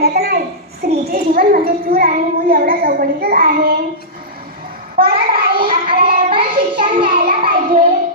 म्हणत नाही. स्त्रीचे जीवन म्हणजे चूल आणि मूल एवढं चौकटीतच आहे. पण ताई, आपल्याला पण शिक्षण घ्यायला पाहिजे.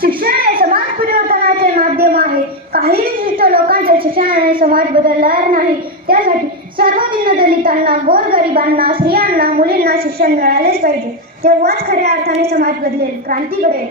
शिक्षण हे समाज परिवर्तनाचे माध्यम आहे. काही विशिष्ट लोकांच्या शिक्षणाने समाज बदलणार नाही. त्यासाठी सर्व दीनदलितांना, गोरगरिबांना, स्त्रियांना, मुलींना शिक्षण मिळालेच पाहिजे. तेव्हाच खऱ्या अर्थाने समाज बदलेल, क्रांती घडेल.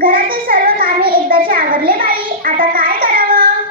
घरातील सर्व कामे एकदाचे आवरले बाई, आता काय करावं?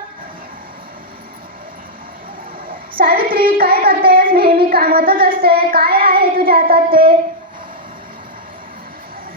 सावित्री, काय करतेस? नेहमी कामातच असते. काय आहे तुझ्या हातात ते?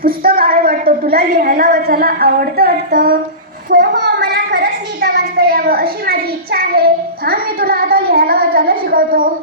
पुस्तक आहे वाटतं. तुला लिहायला वाचायला आवडतं वाटतं. हो हो, मला खरंच लिहिता वाचता यावं अशी माझी इच्छा आहे. थांब, मी तुला आता लिहायला वाचायला शिकवतो.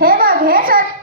हे बघ, हे सर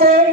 ते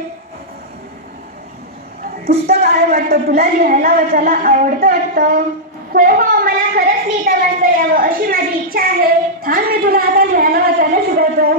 पुस्तक आहे वाटतं. तुला लिहायला वाचायला आवडतं वाटतं. हो हो, मला खरंच लिहिता वाचता यावं अशी माझी इच्छा आहे. थांब, मी तुला आता लिहायला वाचायला शिकवतो.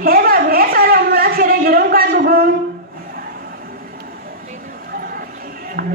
हे बघ, हे सर्व मुळाक्षरे गिरवून काढ बघू.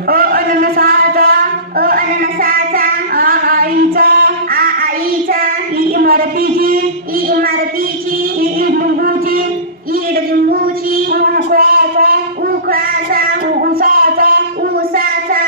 अ अननसाचा, अ अननसाचा, आ आईचा, आ आईचा, इ इमारतीची, ई इमारतीची, इ इडलिंबूची, ई इडलिंबूची, उखळाचा, उखळाचा, उसाचा. ऊसाचा.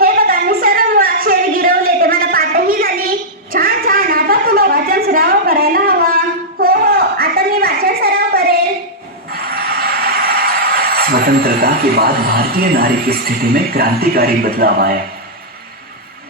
हे बघा, मी सर्व मुळाक्षरे गिरवले, ते मला पाठही झाली. छान छान. आता तुला वाचन सराव करायला हवा. हो हो, आता मी वाचन सराव करेल. स्वतंत्रता के बाद भारतीय नारी की स्थिति में क्रांतिकारी बदलाव आया।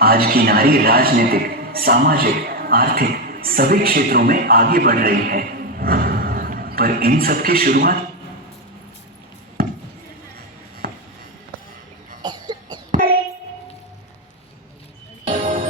आज की नारी राजनीतिक, सामाजिक, आर्थिक सभी क्षेत्रों में आगे बढ़ रही है। पर इन सब की शुरुआत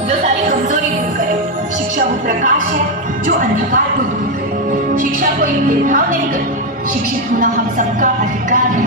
जो सारी कमजोरी दूर करे। शिक्षा वो प्रकाश है जो अंधकार को दूर करे। शिक्षा कोई भेदभाव नहीं करती। शिक्षित होना हम सबका अधिकार है।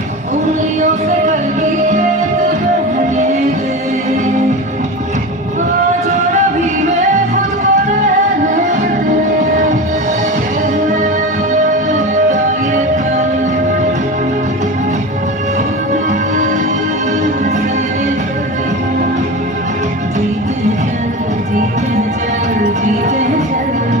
जीते हैं चल, जीते हैं चल, जीते हैं चल।